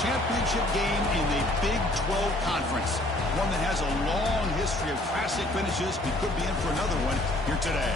championship game in the Big 12 Conference. One that has a long history of classic finishes. We could be in for another one here today.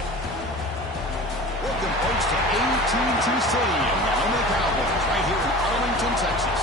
Welcome, folks, to Ncaa26 Stadium, the home of the Cowboys, right here in Arlington, Texas.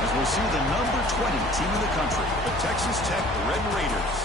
As we'll see the number 20 team in the country, the Texas Tech Red Raiders.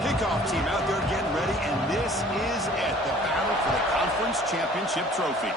Kickoff team out there getting ready, and this is it, the battle for the conference championship trophy.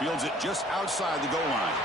Fields it just outside the goal line.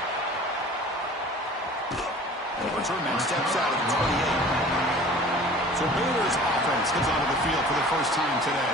The return man steps out of the 28. So Baylor's offense comes onto the field for the first time today.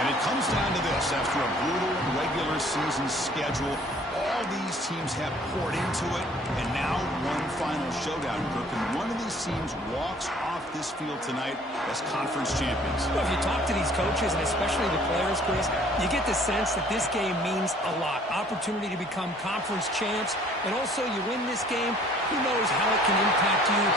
And it comes down to this. After a brutal regular season schedule, all these teams have poured into it. And now one final showdown, Kirk. And one of these teams walks off this field tonight as conference champions. Well, if you talk to these coaches, and especially the players, Chris, you get the sense that this game means a lot. Opportunity to become conference champs. And also, you win this game, who knows how it can impact you at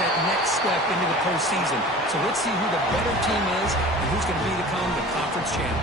that next step into the postseason. So let's see who the better team is and who's going to become the conference champ.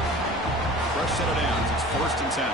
Fresh set of downs. It's 1st and 10.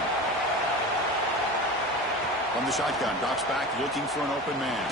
From the shotgun, drops back looking for an open man.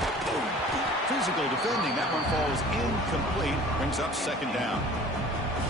Physical defending. That one falls incomplete. Brings up 2nd down.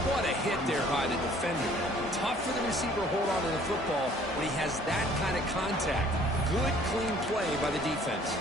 What a hit there by the defender. Tough for the receiver to hold on to the football when he has that kind of contact. Good, clean play by the defense.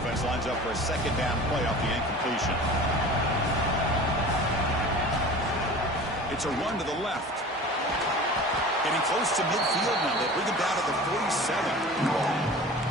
Offense lines up for a 2nd down play off the incompletion. It's a run to the left. Getting close to midfield now. They bring him down to the 47.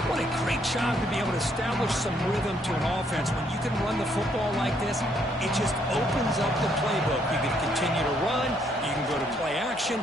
What a great job to be able to establish some rhythm to an offense. When you can run the football like this, it just opens up the playbook. You can continue to run. You can go to play action.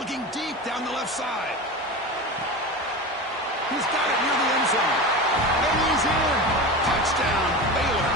Looking deep down the left side. He's got it near the end zone. And he's in. Touchdown, Baylor.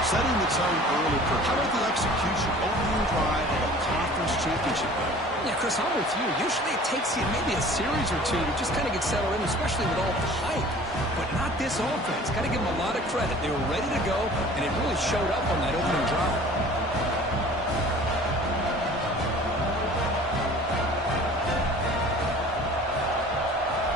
Setting the tone early, Kirk. How about the execution? Opening drive of a conference championship game. Yeah, Chris, I'm with you. Usually it takes you maybe a series or two to just kind of get settled in, especially with all the hype. But not this offense. Got to give them a lot of credit. They were ready to go, and it really showed up on that opening drive.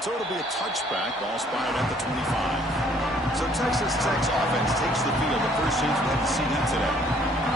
So it'll be a touchback, ball spotted at the 25. So Texas Tech's offense takes the field. The first chance we had to see them today.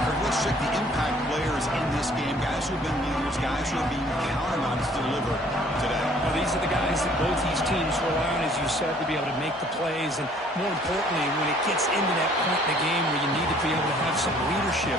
Kirk, let's check the impact players in this game. Guys who have been leaders, guys who are being counted on to deliver today. Well, these are the guys that both these teams rely on, as you said, to be able to make the plays. And more importantly, when it gets into that point in the game where you need to be able to have some leadership,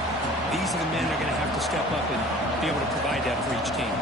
these are the men that are going to have to step up and be able to provide that for each team.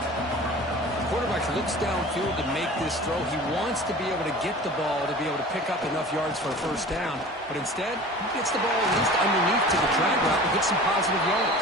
Quarterback looks downfield to make this throw. He wants to be able to get the ball to be able to pick up enough yards for a 1st down. But instead, he gets the ball at least underneath to the drag route and gets some positive yards.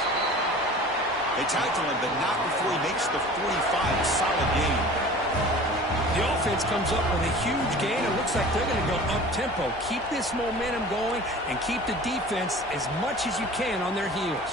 They tackle him, but not before he makes the 45. A solid gain. The offense comes up with a huge gain. It looks like they're going to go up-tempo. Keep this momentum going and keep the defense as much as you can on their heels.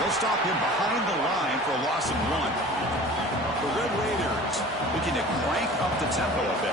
They'll stop him behind the line for a loss of 1. The Red Raiders looking to crank up the tempo a bit.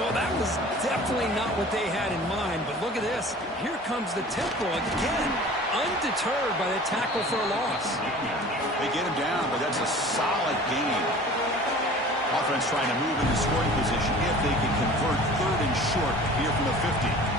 Well, that was definitely not what they had in mind, but look at this. Here comes the tempo again, undeterred by the tackle for a loss. They get him down, but that's a solid gain. Offense trying to move into scoring position if they can convert 3rd and short here from the 50.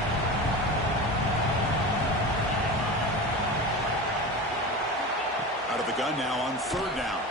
Out of the gun now on 3rd down.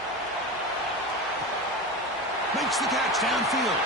Makes the catch downfield.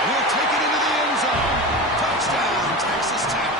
And he'll take it into the end zone. Touchdown, Texas Tech.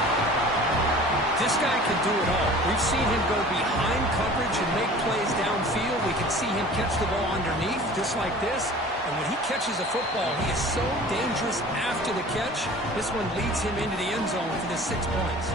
This guy can do it all. We've seen him go behind coverage and make plays downfield. We can see him catch the ball underneath, just like this. And when he catches a football, he is so dangerous after the catch. This one leads him into the end zone for the 6 points.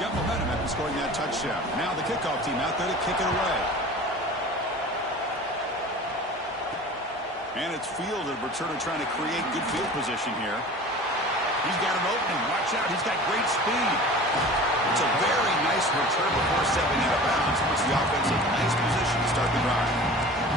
Got momentum after scoring that touchdown. Now the kickoff team out there to kick it away. And it's fielded. Returner trying to create good field position here. He's got an opening. Watch out. He's got great speed. It's a very nice return before stepping out of bounds. Puts the offense in nice position to start the drive.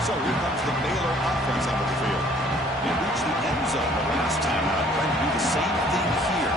So here comes the Baylor offense on the zone the last time out. Trying to do the same thing here.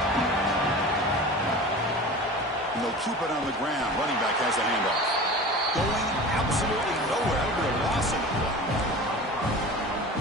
And they'll keep it on the ground. Running back has the handoff. Going absolutely nowhere with a loss in the play.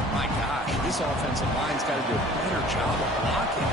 My gosh, this offensive line's got to do a better job of blocking.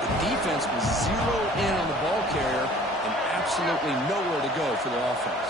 The defense was zeroed in on the ball carrier and absolutely nowhere to go for the offense.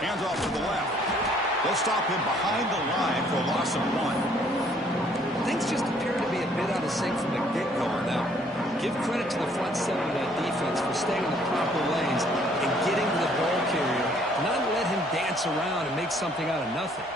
Hands off to the left. They'll stop him behind the line for a loss of 1. Things just appear to be a bit out of sync from the get-go on that one. Give credit to the front seven of that defense for staying in the proper lanes and getting to the ball carrier, not let him dance around and make something out of nothing.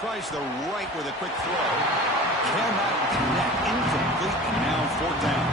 Tries the right with a quick throw. Cannot connect. Incomplete, and now 4th down.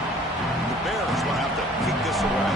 The Bears will have to kick this away.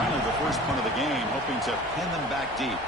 Finally, the first punt of the game, hoping to pin them back deep.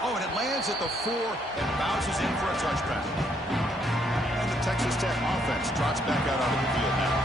Oh, and it lands at the 4 and bounces in for a touchback. And the Texas Tech offense trots back out onto the field now.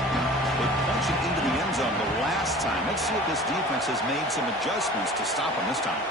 They punch it into the end zone the last time. Let's see if this defense has made some adjustments to stop them this time.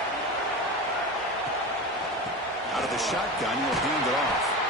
Out of the shotgun, he'll hand it off.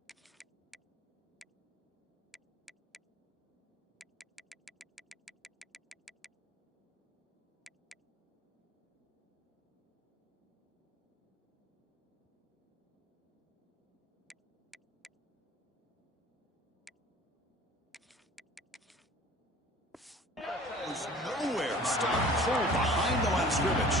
Was nowhere. Stop cold behind the line of scrimmage.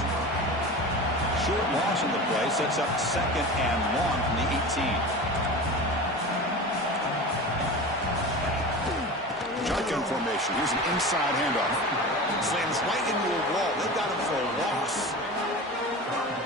Short loss in the play sets up 2nd and long from the 18. Shotgun formation. Here's an inside handoff. Slams right into a wall. They've got him for a loss.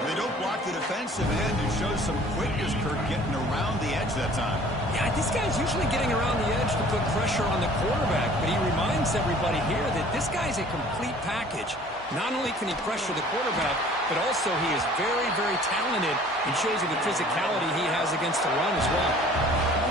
And they don't block the defensive end. It shows some quickness, Kirk, getting around the edge that time. Yeah, this guy's usually getting around the edge to put pressure on the quarterback, but he reminds everybody here that this guy's a complete package. Not only can he pressure the quarterback, but also he is very, very talented and shows you the physicality he has against the run as well.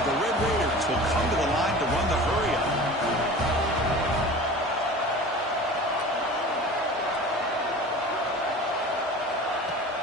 The Red Raiders will come to the line to run the hurry-up.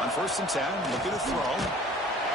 On 1st and 10, looking to throw.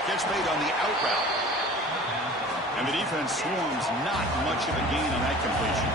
Gets made on the out route. And the defense swarms not much of a gain on that completion.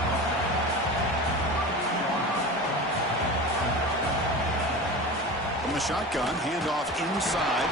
From the shotgun, handoff inside.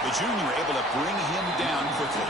The junior able to bring him down quickly.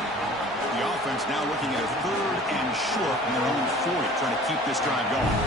The offense now looking at a 3rd and short in their own 40, trying to keep this drive going.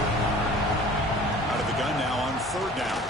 Out of the gun now on 3rd down.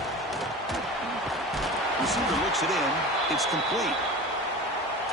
Receiver looks it in. It's complete.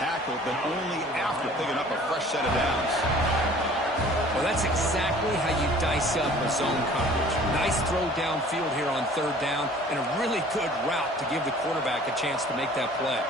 Tackled, but only after picking up a fresh set of downs. Well, that's exactly how you dice up a zone coverage. Nice throw downfield here on 3rd down, and a really good route to give the quarterback a chance to make that play.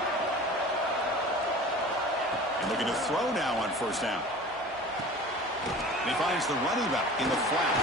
And looking to throw now on 1st down. And he finds the running back in the flat.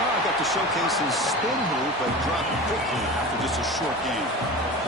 Oh, got to showcase his spin move, but dropped quickly after just a short gain.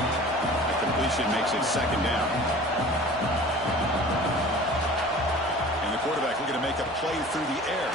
That completion makes it 2nd down. And the quarterback looking to make a play through the air.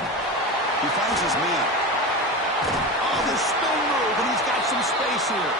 He finds his man. Oh, the spin move, and he's got some space here.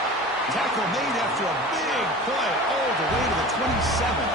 Tackle made after a big play all the way to the 27.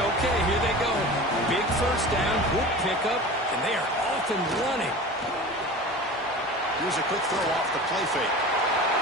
Okay, here they go. Big 1st down, good pickup, and they are off and running. Here's a quick throw off the play fake.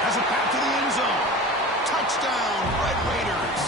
Has it back to the end zone. Touchdown, Red Raiders.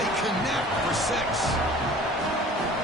They connect for 6.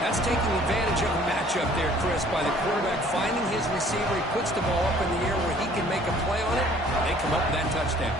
That's taking advantage of the matchup there, Chris, by the quarterback finding his receiver. He puts the ball up in the air where he can make a play on it. They come up with that touchdown.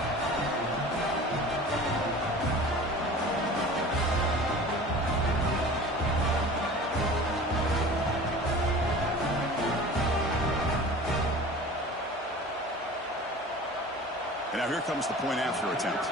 And now here comes the point after attempt.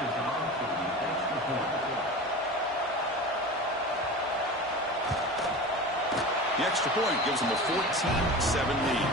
The extra point gives them a 14-7 lead.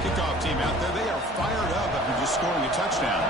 Kickoff team out there, they are fired up after just scoring a touchdown.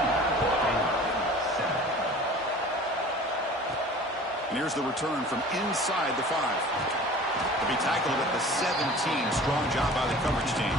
And here's the return from inside the 5. To be tackled at the 17. Strong job by the coverage team.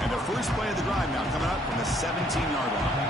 And the first play of the drive now coming up from the 17-yard line.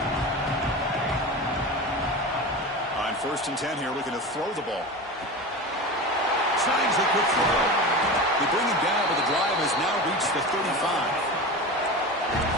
On 1st and 10 here, looking to throw the ball. Signs a quick throw. They bring him down, but the drive has now reached the 35.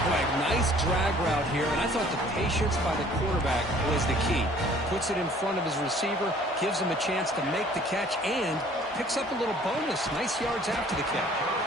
Boy, nice drag route here, and I thought the patience by the quarterback was the key. Puts it in front of his receiver, gives him a chance to make the catch, and picks up a little bonus. Nice yards after the catch.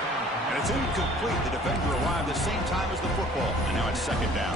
And it's incomplete. The defender arrived the same time as the football, and now it's 2nd down.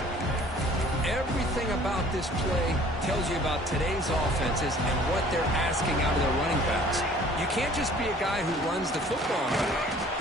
Everything about this play tells you about today's offenses and what they're asking out of their running backs. You can't just be a guy who runs the football.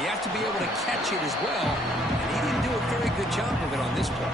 You have to be able to catch it as well, and he didn't do a very good job of it on this play.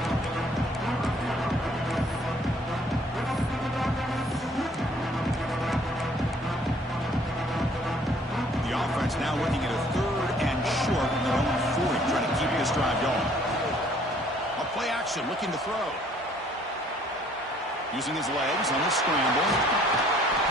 The offense now looking at a 3rd and short from their own 40, trying to keep this drive going. A play action, looking to throw. Using his legs on the scramble.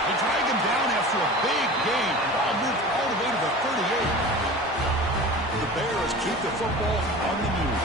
They drag him down after a big gain. Ball moved all the way to the 38. The Bears keep the football on the move.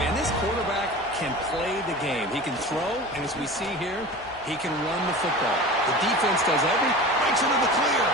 Man, this quarterback can play the game. He can throw, and as we see here, he can run the football. The defense does everything. Breaks into the clear.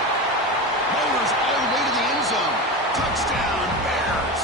Motors all the way to the end zone. Touchdown, Bears.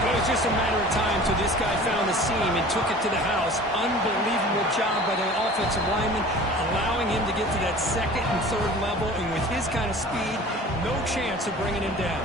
Well, it was just a matter of time till this guy found the seam and took it to the house. Unbelievable job by the offensive lineman, allowing him to get to that 2nd and 3rd level, and with his kind of speed, no chance of bringing him down.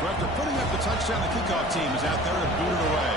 So after putting up the touchdown, the kickoff team is out there to boot it away.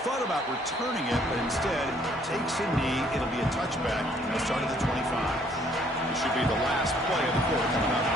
Thought about returning it, but instead takes a knee. It'll be a touchback from the start of the 25. This should be the last play of the quarter coming up.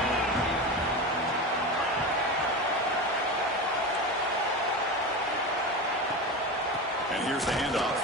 And here's the handoff.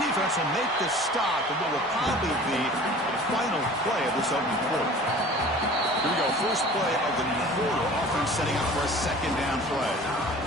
Defense will make the stop of what will probably be the final play of this opening quarter. Here we go, first play of the quarter. Offense setting up for a 2nd down play.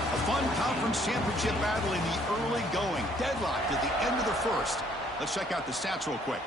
A fun conference championship battle in the early going. Deadlocked at the end of the 1st. Let's check out the stats real quick.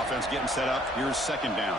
Offense getting set up. Here's 2nd down.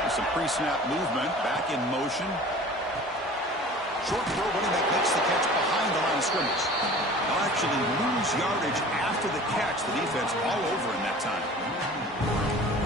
There's some pre-snap movement. Back in motion. Short throw, running back makes the catch behind the line of scrimmage. They'll actually lose yardage after the catch. The defense all over in that time.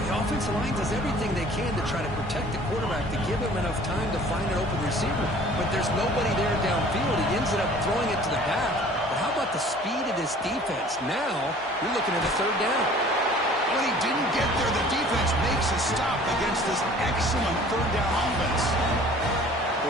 The offensive line does everything they can to try to protect the quarterback, to give him enough time to find an open receiver. But there's nobody there downfield. He ends up throwing it to the back. But how about the speed of this defense? Now, you're looking at a 3rd down. When he didn't get there, the defense makes a stop against this excellent 3rd down offense.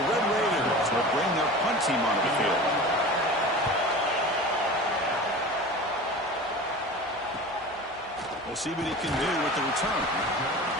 The Red Raiders will bring their punt team onto the field. We'll see what he can do with the return.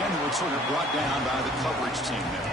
And the returner brought down by the coverage team there.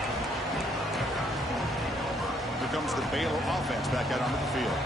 Here comes the Baylor offense back out onto the field.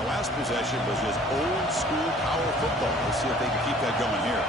The last possession was just old school power football. We'll see if they can keep that going here.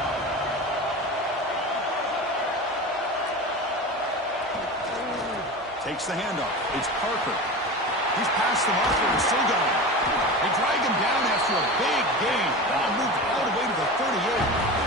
Takes the handoff. It's Parker. He's past the marker and still going. They drag him down after a big gain. Ball moved all the way to the 38.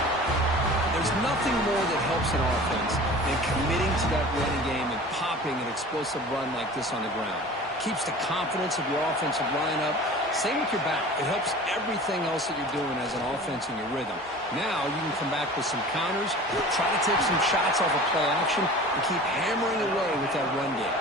There's nothing more that helps an offense than committing to that running game and popping an explosive run like this on the ground. Keeps the confidence of your offensive line up, Same with your back. It helps everything else that you're doing as an offense in your rhythm. Now you can come back with some counters, try to take some shots off of play action, and keep hammering away with that run game.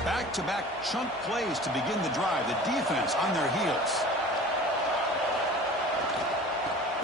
Back-to-back chunk plays to begin the drive. The defense on their heels.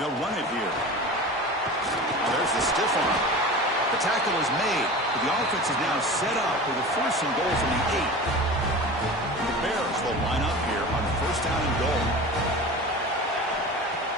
They'll run it here. There's the stiff arm. The tackle is made, but the offense is now set up with a 1st and goal from the 8. And the Bears will line up here on 1st down and goal.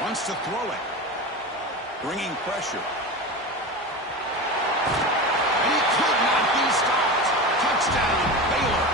Wants to throw it. Bringing pressure. And he could not be stopped. Touchdown, Baylor.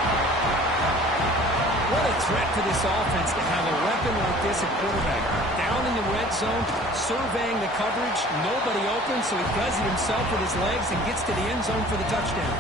What a threat for this offense to have a weapon like this at quarterback. Down in the red zone, surveying the coverage, nobody open, so he does it himself with his legs and gets to the end zone for the touchdown.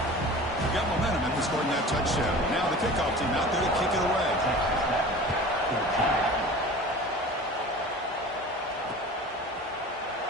Got momentum after scoring that touchdown. Now the kickoff team out there to kick it away.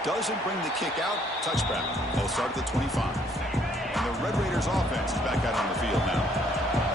Doesn't bring the kick out. Touchback. They'll start at the 25. And the Red Raiders offense is back out on the field now.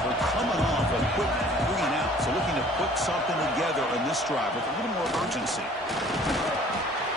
They're coming off a quick 3 and out, so looking to put something together in this drive with a little more urgency.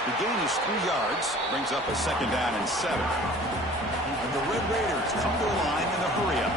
The gain is 3 yards, brings up a 2nd down and 7. And the Red Raiders come to the line in a hurry-up.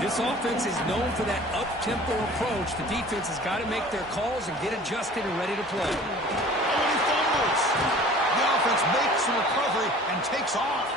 This offense is known for that up-tempo approach. The defense has got to make their calls and get adjusted and ready to play. Oh, and he fumbles. The offense makes the recovery and takes off.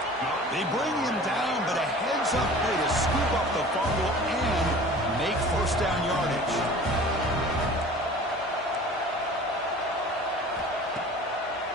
They bring him down, but a heads-up play to scoop up the fumble and make 1st down yardage.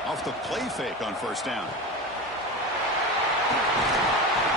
Off the play fake on 1st down.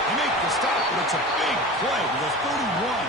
They make the stop, but it's a big play to the 31.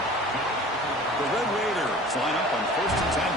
The Red Raiders line up on 1st and 10.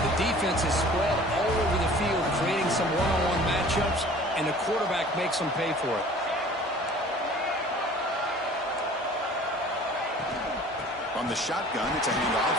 The defense is spread all over the field, creating some one-on-one matchups, and the quarterback makes them pay for it. From the shotgun, it's a handoff.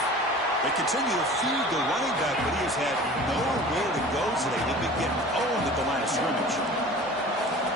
They continue to feed the running back, but he has had nowhere to go today. They've been getting owned at the line of scrimmage.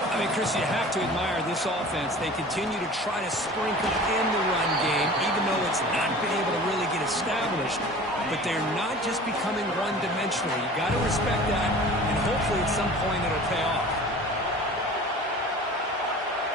I mean, Chris, you have to admire this offense. They continue to try to sprinkle in the run game, even though it's not been able to really get established. But they're not just becoming one-dimensional. You got to respect that, and hopefully at some point it'll pay off.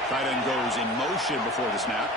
Tight end goes in motion before the snap.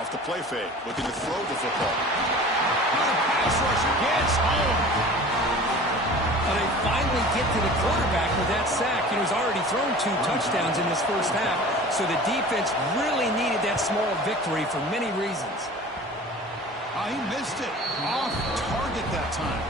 Off the play fake, looking to throw the football. Not a pass rush, gets home. Well, they finally get to the quarterback with that sack. He's already thrown 2 touchdowns in this 1st half, so the defense really needed that small victory for many reasons. He missed it. Off target that time.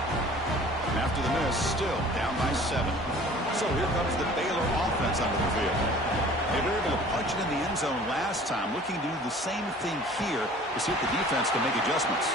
And after the miss, still down by 7. So here comes the Baylor offense onto the field. They were able to punch it in the end zone last time, looking to do the same thing here to see if the defense can make adjustments.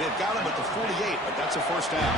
They've got him at the 48, but that's a 1st down.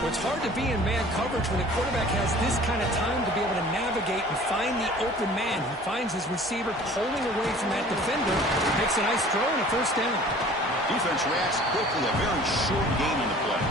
Well, it's hard to be in man coverage when the quarterback has this kind of time to be able to navigate and find the open man. He finds his receiver pulling away from that defender, makes a nice throw and a 1st down. Defense reacts quickly, a very short gain on the play.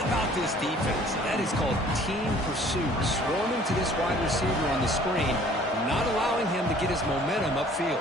How about this defense? That is called team pursuit. Swarming to this wide receiver on the screen, not allowing him to get his momentum upfield.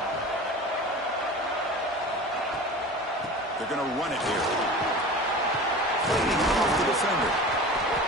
They're going to run it here. Fleeing off the defender.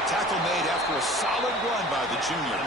Tackle made after a solid run by the junior.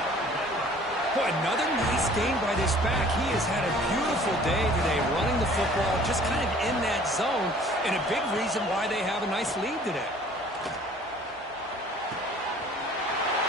Boy, another nice game by this back. He has had a beautiful day today running the football, just kind of in that zone, and a big reason why they have a nice lead today.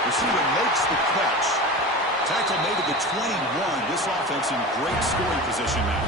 Receiver makes the catch. Tackle made at the 21. This offense in great scoring position now.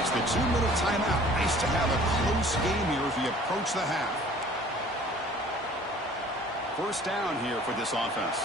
It's the 2-minute timeout. Nice to have a close game here as we approach the half. 1st down here for this offense.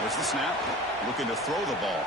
There's the snap. Looking to throw the ball.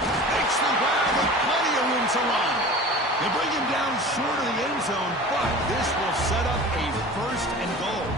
Makes the grab with plenty of room to run. They bring him down short of the end zone, but this will set up a 1st and goal.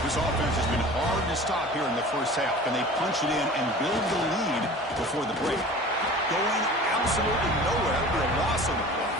This offense has been hard to stop here in the 1st half, and they punch it in and build the lead before the break. Going absolutely nowhere after a loss on the play.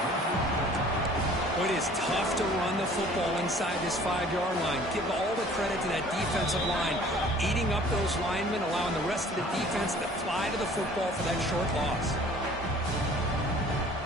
Well, is tough to run the football inside this 5-yard line. Give all the credit to that defensive line, eating up those linemen, allowing the rest of the defense to fly to the football for that short loss.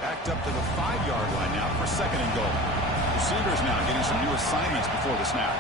Backed up to the 5-yard line now for second and goal. Receivers now getting some new assignments before the snap.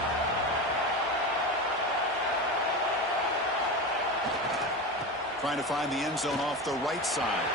Trying to find the end zone off the right side.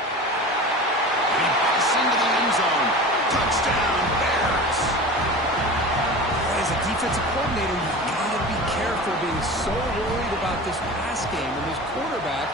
He busts into the end zone. Touchdown, Bears! As a defensive coordinator, you've got to be careful being so worried about this pass game and this quarterback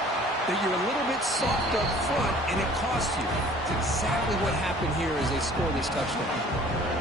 that you're a little bit soft up front, and it costs you. It's exactly what happened here as they score this touchdown.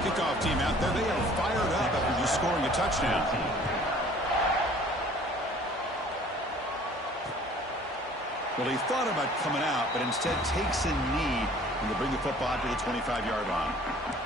Kickoff team out there, they are fired up after just scoring a touchdown. Well, he thought about coming out, but instead takes a knee when they bring the football to the 25-yard line.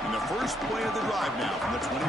And the first play of the drive now from the 25.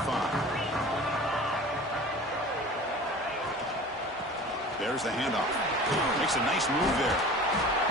There's the handoff. Makes a nice move there.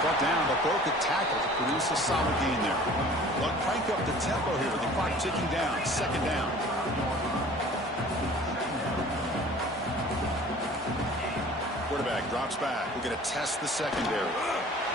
Brought down, but broke a tackle to produce a solid gain there. Well, crank up the tempo here with the clock ticking down. Second down. Quarterback drops back. We're going to test the secondary.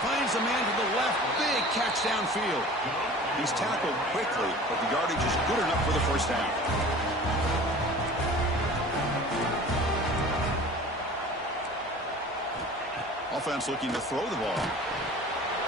Finds a man to the left. Big catch downfield. He's tackled quickly, but the yardage is good enough for the first down. Offense looking to throw the ball.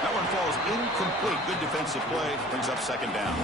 That one falls incomplete. Good defensive play. Brings up second down.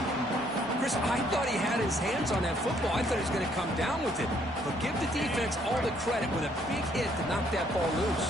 Chris, I thought he had his hands on that football. I thought he was going to come down with it. But give the defense all the credit with a big hit to knock that ball loose.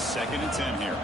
Second and 10 here.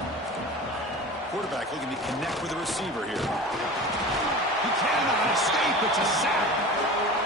Quarterback looking to connect with the receiver here. He cannot escape. It's a sack.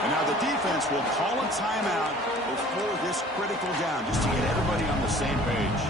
And now the defense will call a timeout before this critical down, just to get everybody on the same page.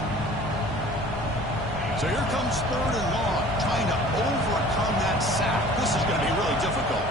So here comes third and long, trying to overcome that sack. This is going to be really difficult.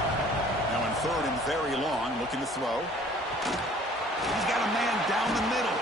Now in third and very long, looking to throw. He's got a man down the middle.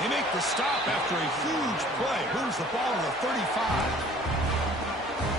They make the stop after a huge play. Moves the ball to the 35.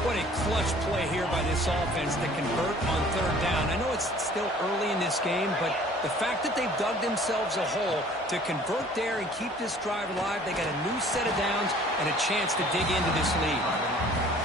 What a clutch play here by this offense to convert on third down. I know it's still early in this game, but the fact that they've dug themselves a hole to convert there and keep this drive alive, they got a new set of downs and a chance to dig into this lead.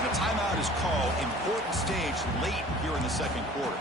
The timeout is called. Important stage late here in the second quarter.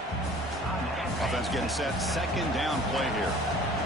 Offense getting set. Second down play here.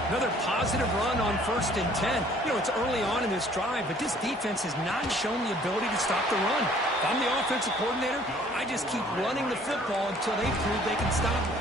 Another positive run on 1st and 10. You know, it's early on in this drive, but this defense has not shown the ability to stop the run. If I'm the offensive coordinator, I just keep running the football until they prove they can stop it.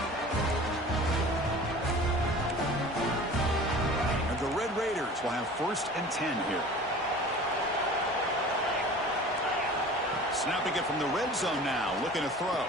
And the Red Raiders will have 1st and 10 here. Snapping it from the red zone now, looking to throw.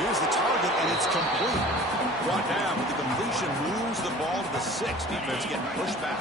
Here's the target, and it's complete. Brought down, but the completion moves the ball to the 6. Defense getting pushed back.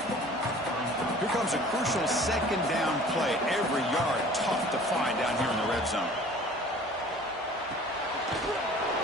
Here comes a crucial second down play. Every yard tough to find down here in the red zone.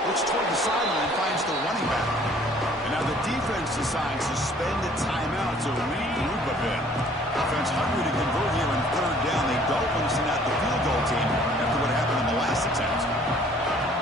Looks toward the sideline, finds the running back. And now the defense decides to spend a timeout to regroup a bit. Offense hungry to convert here in third down. They don't want to send out the field goal team after what happened in the last attempt.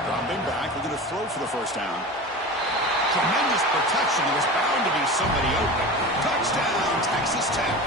Dropping back, looking to throw for the first down. Tremendous protection. There was bound to be somebody open. Touchdown, Texas Tech.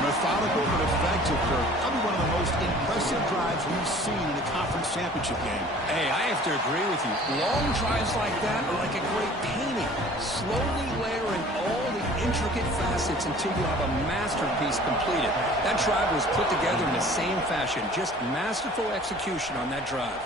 Methodical but effective, Kirk. Probably one of the most impressive drives we've seen in the conference championship game. Hey, I have to agree with you. Long drives like that are like a great painting. Slowly layering all the intricate facets until you have a masterpiece completed. That drive was put together in the same fashion. Just masterful execution on that drive.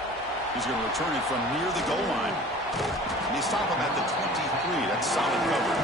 He's going to return it from near the goal line. And they stop him at the 23. That's solid coverage.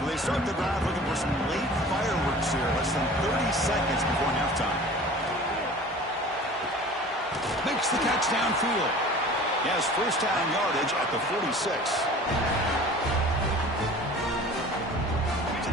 So they start the drive looking for some late fireworks here. Less than 30 seconds before halftime. Makes the catch downfield. He has first down yardage at the 46.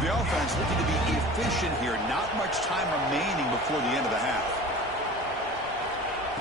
The offense looking to be efficient here. Not much time remaining before the end of the half.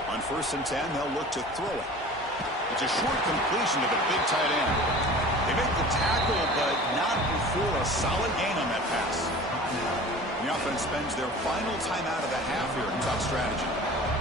On 1st and 10, they'll look to throw it. It's a short completion to the big tight end. They make the tackle, but not before a solid gain on that pass. The offense spends their final timeout of the half here in tough strategy.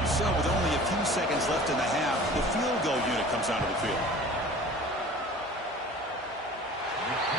You saw with only a few seconds left in the half, the field goal unit comes onto the field.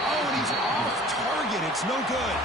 Oh, and he's off target. It's no good.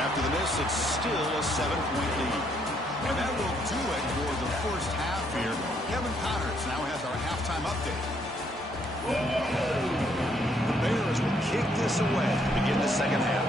After the miss, it's still a 7-point lead. And that will do it for the first half here. Kevin Connors now has our halftime update. The Bears will kick this away to begin the second half.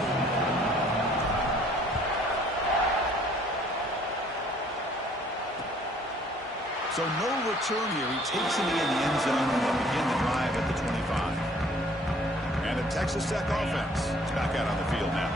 So no return here. He takes it in the end zone and will begin the drive at the 25. And the Texas Tech offense is back out on the field now.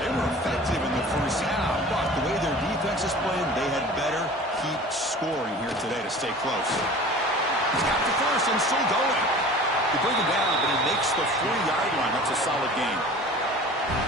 They were effective in the first half, but the way their defense is playing, they had better keep scoring here today to stay close. He's got the first and still going. They bring him down, but he makes the 40-yard line. That's a solid gain.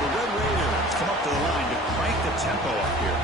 The Red Raiders come up to the line to crank the tempo up here.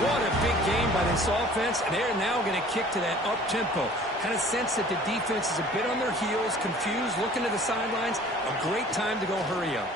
What a big game by this offense, and they're now going to kick to that up-tempo. Kind of sense that the defense is a bit on their heels, confused, looking to the sidelines. A great time to go hurry up.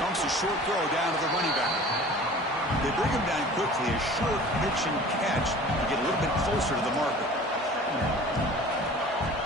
Dumps a short throw down to the running back. They bring him down quickly, a short pitch and catch to get a little bit closer to the marker.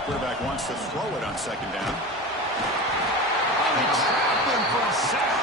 Quarterback wants to throw it on second down. Oh, they trap him for a sack.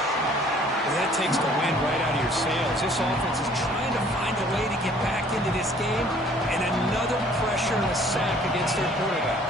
Well, that takes the wind right out of your sails. This offense is trying to find a way to get back into this game, and another pressure and a sack against their quarterback.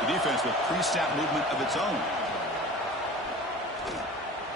The defense with pre-snap movement of its own.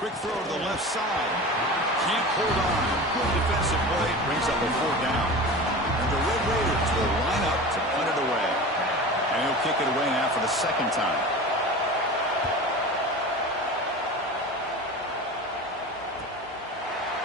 Quick throw to the left side. Can't hold on. Good defensive play. Brings up a 4th down. And the Red Raiders will line up to punt it away. And he'll kick it away now for the second time.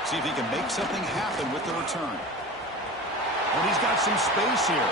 See if he can make something happen with the return. And he's got some space here.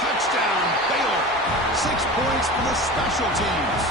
Touchdown, Baylor. 6 points for the special teams.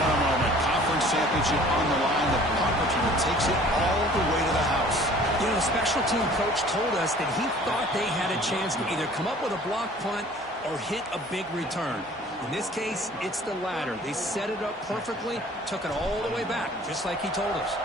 What a moment. Conference championship on the line. The punt return takes it all the way to the house. You know, the special team coach told us that he thought they had a chance to either come up with a block punt or hit a big return. In this case, it's the latter. They set it up perfectly, took it all the way back, just like he told us.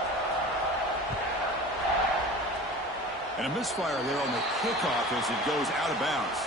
And a misfire there on the kickoff as it goes out of bounds.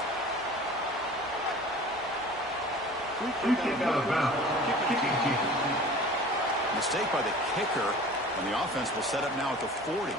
Mistake by the kicker, and the offense will set up now at the 40.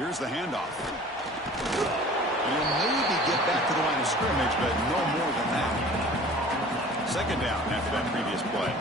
Here's the handoff. He'll maybe get back to the line of scrimmage, but no more than that. Second down after that previous play.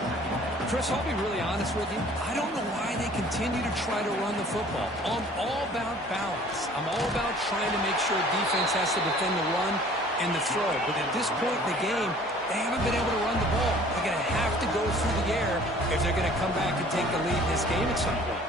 Chris, I'll be really honest with you. I don't know why they continue to try to run the football. I'm all about balance. I'm all about trying to make sure defense has to defend the run and the throw. But at this point in the game, they haven't been able to run the ball. They're going to have to go through the air if they're going to come back and take the lead in this game at some point.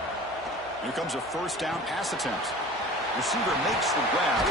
Here comes a first down pass attempt. Receiver makes the grab.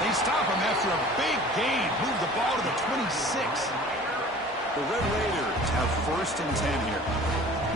They stop him after a big gain. Move the ball to the 26. The Red Raiders have 1st and 10 here.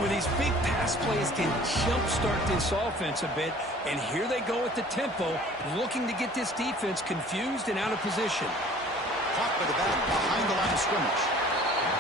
Well, these big pass plays can jumpstart this offense a bit, and here they go at the tempo, looking to get this defense confused and out of position. Caught by the back behind the line of scrimmage.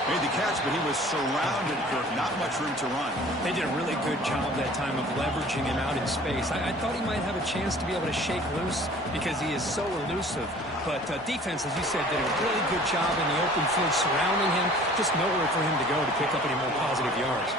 Made the catch, but he was surrounded, Kirk. Not much room to run. They did a really good job that time of leveraging him out in space. I thought he might have a chance to be able to shake loose because he is so elusive. But defense, as you said, did a really good job in the open field surrounding him. Just nowhere for him to go to pick up any more positive yards.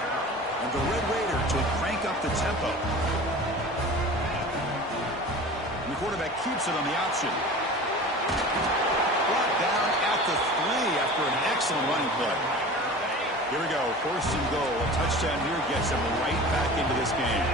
And the Red Raiders will crank up the tempo. And the quarterback keeps it on the option. Brought down at the 3 after an excellent running play. Here we go, 1st and goal. A touchdown here gets him right back into this game.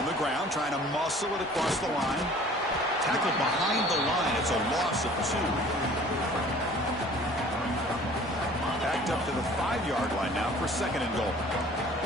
On the ground, trying to muscle it across the line. Tackled behind the line. It's a loss of 2. Backed up to the 5-yard line now for 2nd and goal.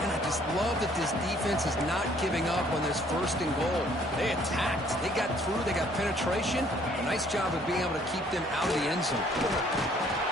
And I just love that this defense is not giving up on this 1st and goal. They attacked. They got through. They got penetration. A nice job of being able to keep them out of the end zone.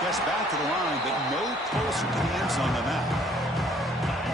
Gets back to the line, but no closer to the end zone than that.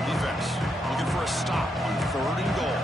Defense looking for a stop on 3rd and goal.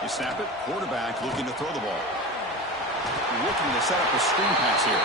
They snap it. Quarterback looking to throw the ball. Looking to set up a screen pass here.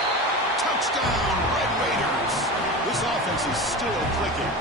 Touchdown, Red Raiders. This offense is still clicking.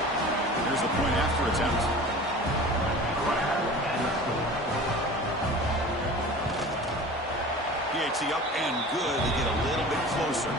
Here's the point after attempt. PAT up and good. They get a little bit closer.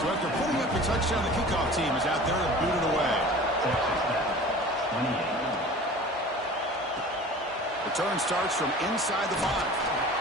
So after putting up the touchdown, the kickoff team is out there to boot it away. Return starts from inside the 5.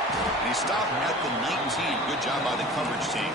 And he stopped at the 19. Good job by the coverage team.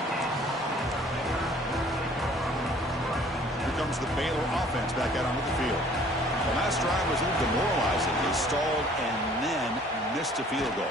Here comes the Baylor offense back out onto the field. The last drive was a little demoralizing. They stalled and then missed a field goal.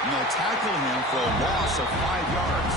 And they'll tackle him for a loss of 5 yards.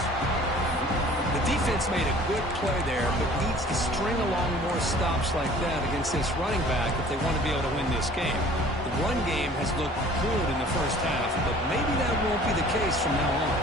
The defense made a good play there, but needs to string along more stops like that against this running back if they want to be able to win this game. The run game has looked good in the first half, but maybe that won't be the case from now on.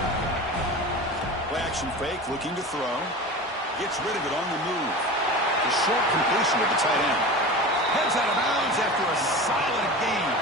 Play action fake, looking to throw. Gets rid of it on the move. The short completion of the tight end. Heads out of bounds after a solid gain.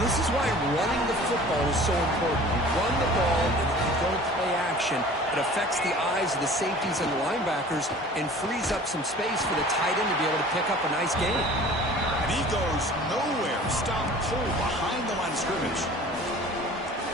This is why running the football is so important. You run the ball, and if you don't play action, it affects the eyes of the safeties and the linebackers and frees up some space for the tight end to be able to pick up a nice gain. And he goes nowhere. Stop cold behind the line of scrimmage.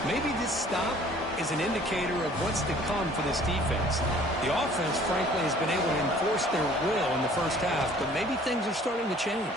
Maybe this stop is an indicator of what's to come for this defense. The offense, frankly, has been able to enforce their will in the first half, but maybe things are starting to change.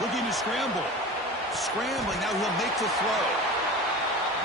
Looking to scramble. Scrambling, now he'll make the throw.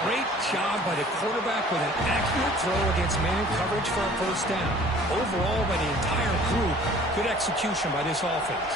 Great job by the quarterback with an accurate throw against man coverage for a first down. Overall, by the entire group, good execution by this offense.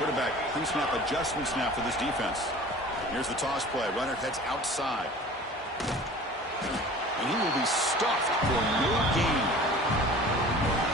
Quarterback, pre-snap adjustments now for this defense. Here's the toss play. Runner heads outside. And he will be stuffed for no gain.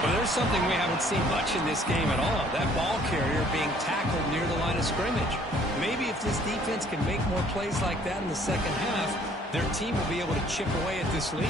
Well, there's something we haven't seen much in this game at all. That ball carrier being tackled near the line of scrimmage. Maybe if this defense can make more plays like that in the second half, their team will be able to chip away at this lead.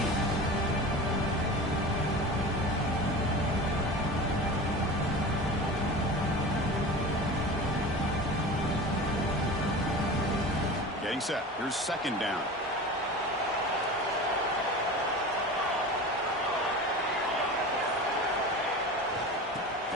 Getting set. Here's 2nd down.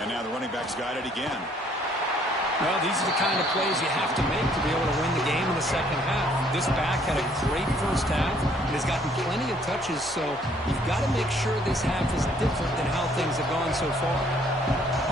And now the running back's got it again. Well, these are the kind of plays you have to make to be able to win the game in the second half. This back had a great first half and has gotten plenty of touches, so you've got to make sure this half is different than how things have gone so far.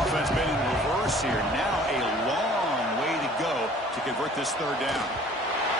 Offense been in reverse here. Now a long way to go to convert this 3rd down.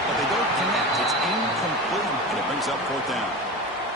But they don't connect. It's incomplete, and it brings up 4th down.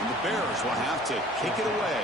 And the Bears will have to kick it away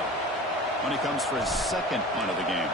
when he comes for his 2nd punt of the game.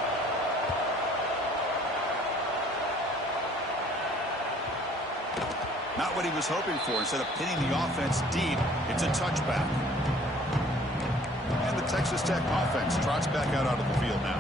Not what he was hoping for. Instead of pinning the offense deep, it's a touchback. And the Texas Tech offense trots back out onto the field now.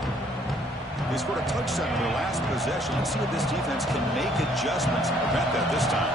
They scored a touchdown in their last possession. Let's see if this defense can make adjustments to prevent that this time.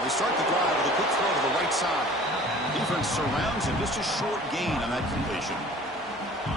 They start the drive with a quick throw to the right side. Defense surrounds him. Just a short gain on that completion.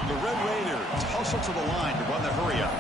The Red Raiders hustle to the line to run the hurry up.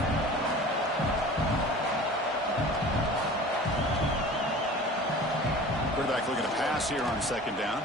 Quarterback looking to pass here on 2nd down.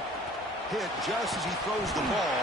Hit just as he throws the ball.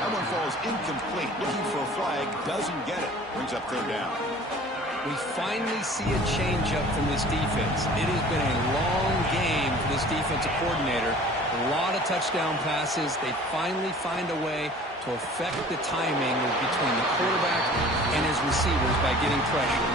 That one falls incomplete. Looking for a flag. Doesn't get it. Brings up 3rd down. We finally see a change-up from this defense. It has been a long game for this defensive coordinator. A lot of touchdown passes. They finally find a way to affect the timing between the quarterback and his receivers by getting pressure.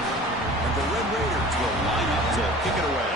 And the Red Raiders will line up to kick it away.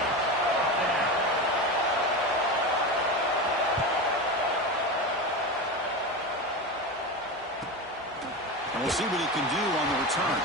And we'll see what he can do on the return.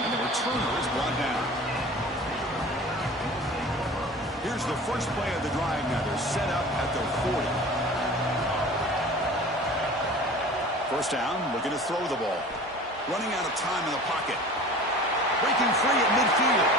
And the returner is brought down. Here's the first play of the drive now. They're set up at their 40. First down, looking to throw the ball. Running out of time in the pocket. Breaking free at midfield.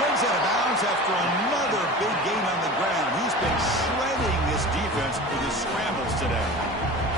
Heads out of bounds after another big gain on the ground. He's been shredding this defense with his scrambles today.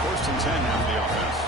1st and 10 now for the offense.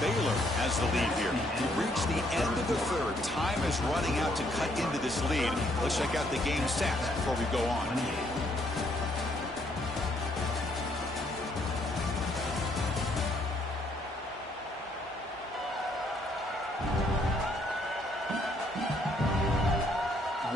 Baylor has the lead here. We've reached the end of the 3rd. Time is running out to cut into this lead. Let's check out the game stats before we go on.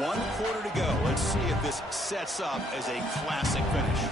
One quarter to go. Let's see if this sets up as a classic finish.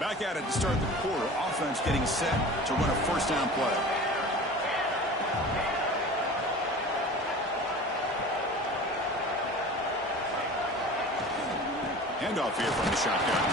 Back at it to start the quarter. Offense getting set to run a 1st down play. Handoff here from the shotgun.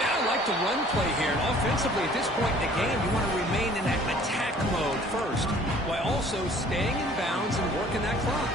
Yeah, I like the run play here. And offensively, at this point in the game, you want to remain in that attack mode first, while also staying in bounds and working that clock.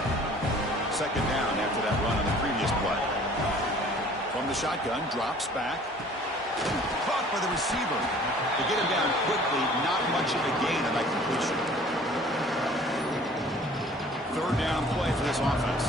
2nd down after that run on the previous play. From the shotgun, drops back. Caught by the receiver. To get him down quickly, not much of a gain on that completion. 3rd down play for this offense.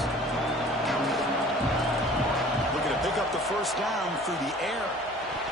Looking to pick up the 1st down through the air.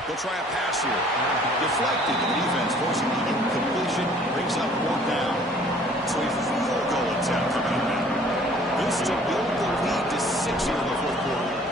They'll try a pass here. Deflected. The defense forcing the incompletion. Brings up 4th down. So a field goal attempt coming up now. This to build the lead to 6 here in the 4th quarter.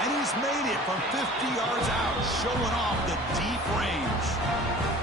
And he's made it from 50 yards out, showing off the deep range.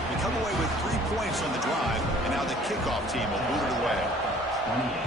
They come away with 3 points on the drive, and now the kickoff team will boot it away.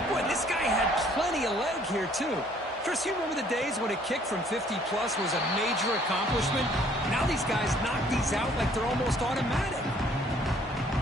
Boy, this guy had plenty of leg here, too. Chris, you remember the days when a kick from 50-plus was a major accomplishment? Now these guys knock these out like they're almost automatic.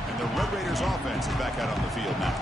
And the Red Raiders offense is back out on the field now.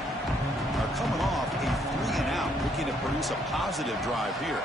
Are coming off a 3-and-out, looking to produce a positive drive here.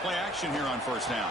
Play action here on 1st down.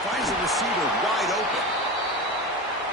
Finds the receiver wide open.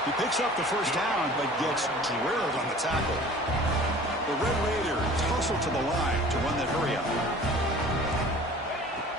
He picks up the 1st down, but gets drilled on the tackle. The Red Raiders tussle to the line to run that hurry up.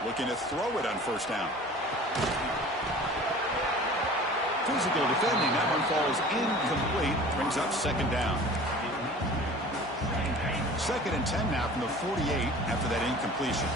Looking to throw it on 1st down. Physical defending. That one falls incomplete. Brings up 2nd down. 2nd and 10 now from the 48 after that incompletion.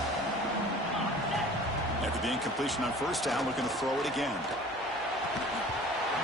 After the incompletion on 1st down, looking to throw it again.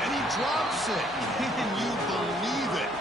And he drops it. Can you believe it?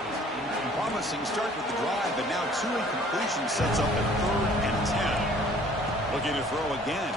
Promising start with the drive, but now 2 incompletions sets up a 3rd and 10. Looking to throw again.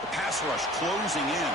The pass rush closing in.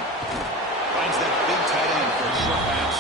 Finds that big tight end for a short pass.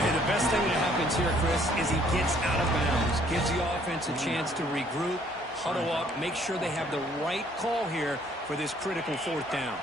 Hey, the best thing that happens here, Chris, is he gets out of bounds. Gives the offense a chance to regroup, huddle up, make sure they have the right call here for this critical 4th down.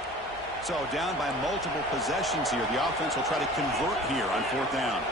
So down by multiple possessions here. The offense will try to convert here on 4th down.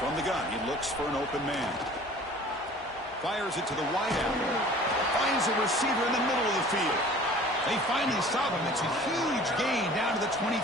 From the gun, he looks for an open man. Fires it to the wideout. Finds a receiver in the middle of the field. They finally stop him. It's a huge gain down to the 23.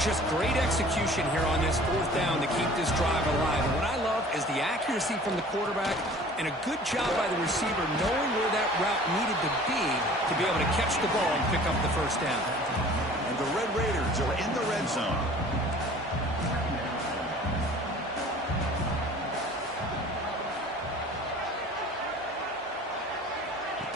Just great execution here on this 4th down to keep this drive alive. And what I love is the accuracy from the quarterback and a good job by the receiver knowing where that route needed to be able to catch the ball and pick up the 1st down. And the Red Raiders are in the red zone.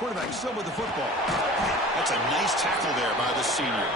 Quarterback still with the football. That's a nice tackle there by the senior.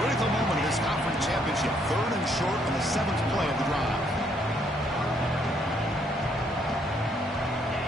Critical moment in this conference championship. 3rd and short on the 7th play of the drive.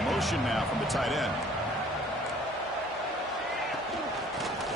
Motion now from the tight end.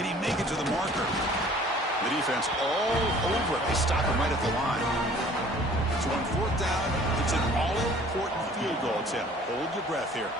Can he make it to the marker? The defense all over it. They stop him right at the line. So on 4th down, it's an all-important field goal attempt. Hold your breath here.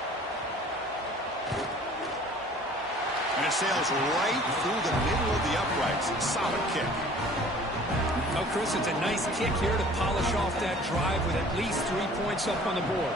And it sails right through the middle of the uprights. Solid kick. Oh, Chris, it's a nice kick here to polish off that drive with at least 3 points up on the board.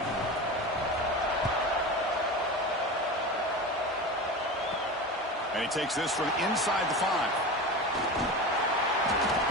And he takes this from inside the 5.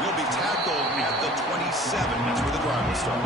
He'll be tackled at the 27. That's where the drive will start.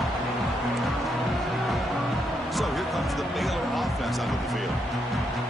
So here comes the Baylor offense onto the field.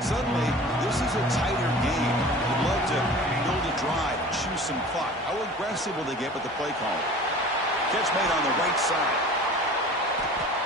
Suddenly, this is a tighter game. You'd love to build a drive, choose some clock. How aggressive will they get with the play call? Catch made on the right side.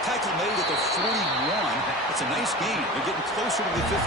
Tackle made at the 41. It's a nice gain. They're getting closer to the 50.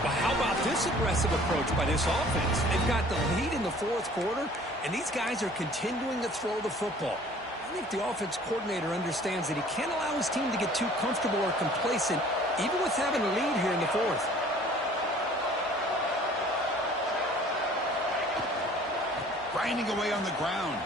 Well, how about this aggressive approach by this offense? They've got the lead in the fourth quarter, and these guys are continuing to throw the football. I think the offense coordinator understands that he can't allow his team to get too comfortable or complacent, even with having a lead here in the fourth. Grinding away on the ground.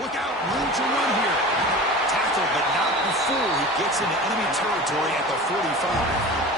Look out, room to run here. Tackled, but not before he gets into enemy territory at the 45.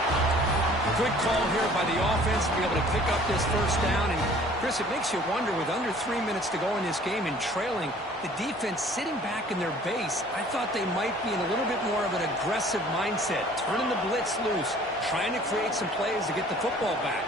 Good call here by the offense to be able to pick up this first down. And, Chris, it makes you wonder, with under 3 minutes to go in this game and trailing, the defense sitting back in their base, I thought they might be in a little bit more of an aggressive mindset, turning the blitz loose, trying to create some plays to get the football back.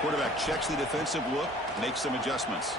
Quarterback checks the defensive look, makes some adjustments.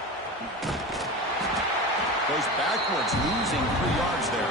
Goes backwards, losing 3 yards there.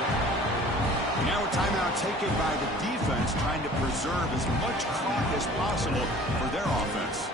Now a timeout taken by the defense, trying to preserve as much clock as possible for their offense.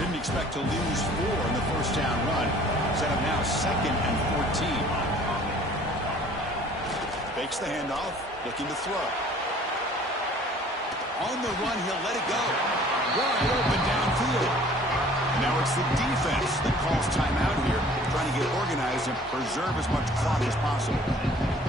Didn't expect to lose 4 in the first down run. Set up now 2nd and 14. Fakes the handoff, looking to throw. On the run, he'll let it go. Wide open downfield. Now it's the defense that calls timeout here, trying to get organized and preserve as much clock as possible.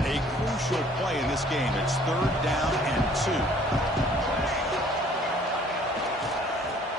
A crucial play in this game. It's 3rd down and 2.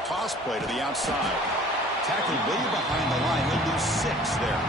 Toss play to the outside. Tackled way behind the line. He'll lose 6 there.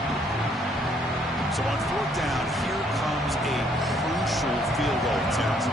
So on 4th down, here comes a crucial field goal attempt.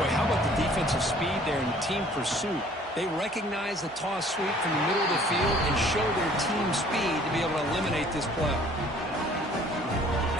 Boy, how about the defensive speed there and team pursuit? They recognize the toss sweep from the middle of the field and show their team speed to be able to eliminate this play.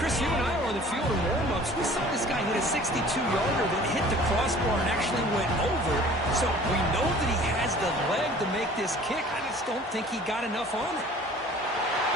Chris, you and I were on the field in warm-ups. We saw this guy hit a 62-yarder that hit the crossbar and actually went over. So we know that he has the leg to make this kick. I just don't think he got enough on it.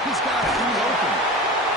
He's got it open.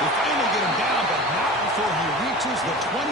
They finally get him down, but not before he reaches the 25.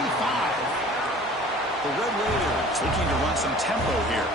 The Red Raiders looking to run some tempo here.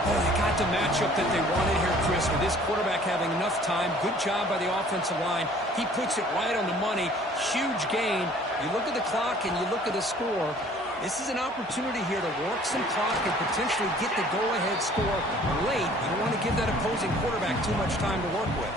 Oh, they got the matchup that they wanted here, Chris, with this quarterback having enough time. Good job by the offensive line. He puts it right on the money. Huge gain. You look at the clock and you look at the score. This is an opportunity here to work some clock and potentially get the go-ahead score late. You don't want to give that opposing quarterback too much time to work with.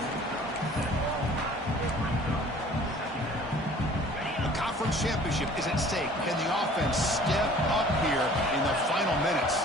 The conference championship is at stake. Can the offense step up here in the final minutes?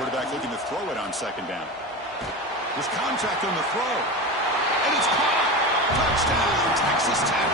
Quarterback looking to throw it on 2nd down. There's contact on the throw. And it's caught. Touchdown, Texas Tech.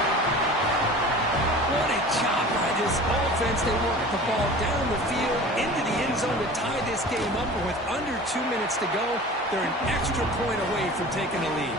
What a job by this offense. They work the ball down the field into the end zone to tie this game up. And with under 2 minutes to go, they're an extra point away from taking the lead.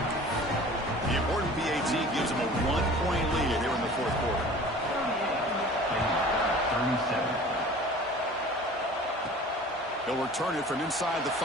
The important PAT gives them a 1-point lead here in the fourth quarter. 37. He'll return it from inside the 5.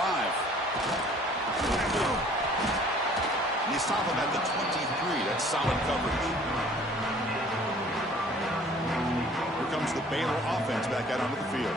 And you stop him at the 23. That's solid coverage. Here comes the Baylor offense back out onto the field.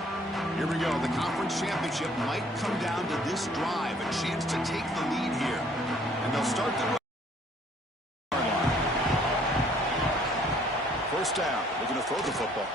Here we go. The conference championship might come down to this drive. A chance to take the lead here. And they'll start the line. First down. Looking to throw the football.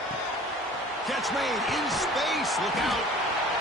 Catch made in space. Look out.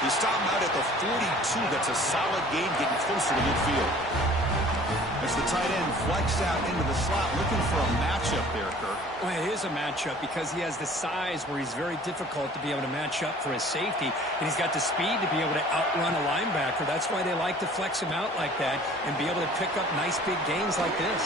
He stopped him out at the 42. That's a solid gain, getting closer to midfield. As the tight end flexed out into the slot, looking for a matchup there, Kirk. Well, it is a matchup because he has the size where he's very difficult to be able to match up for his safety, and he's got the speed to be able to outrun a linebacker. That's why they like to flex him out like that and be able to pick up nice big gains like this.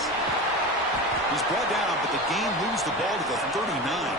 He's brought down, but the game moves the ball to the 39.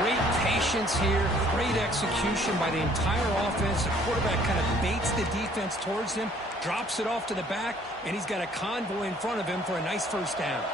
Great patience here, great execution by the entire offense. The quarterback kind of baits the defense towards him, drops it off to the back, and he's got a convoy in front of him for a nice first down.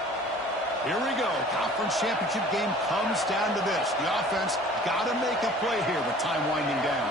Here we go. Conference championship game comes down to this. The offense got to make a play here with time winding down.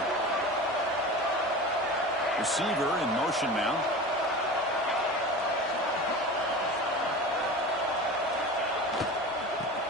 Receiver in motion now.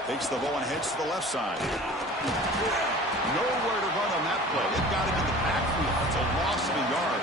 Takes the ball and heads to the left side. Nowhere to run on that play. It got him in the backfield. It's a loss of a yard.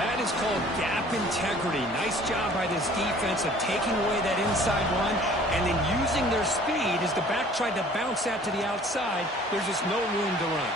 That is called gap integrity. Nice job by this defense of taking away that inside run and then using their speed as the back tried to bounce that to the outside. There's just no room to run.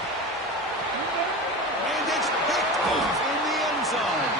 And it's picked off in the end zone.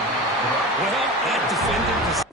Well, that defender...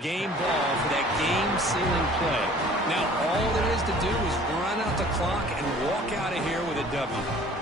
Game ball for that game-sealing play. Now all there is to do is run out the clock and walk out of here with a W.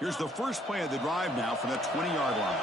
Here's the first play of the drive now from that 20-yard line.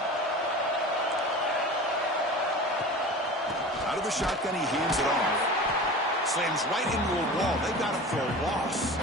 Out of the shotgun, he hands it off. Slams right into a wall. They got him for a loss.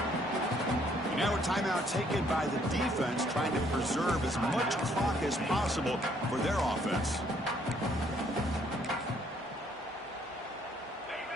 And now a timeout taken by the defense, trying to preserve as much clock as possible for their offense.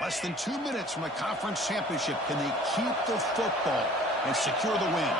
Less than 2 minutes from a conference championship. Can they keep the football and secure the win?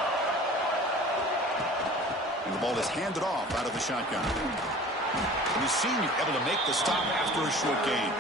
And the ball is handed off out of the shotgun. And the senior able to make the stop after a short gain.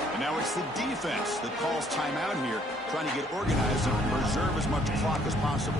And now it's the defense that calls timeout here, trying to get organized and preserve as much clock as possible.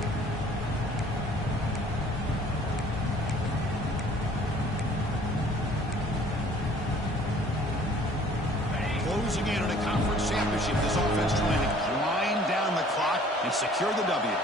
Closing in on a conference championship, this offense trying to grind down the clock and secure the W.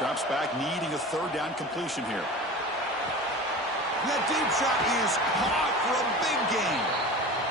Drops back, needing a third down completion here. And that deep shot is caught for a big gain.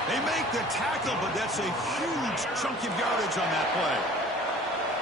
They make the tackle, but that's a huge chunk of yardage on that play.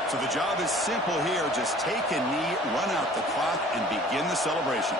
So the job is simple here. Just take a knee, run out the clock, and begin the celebration.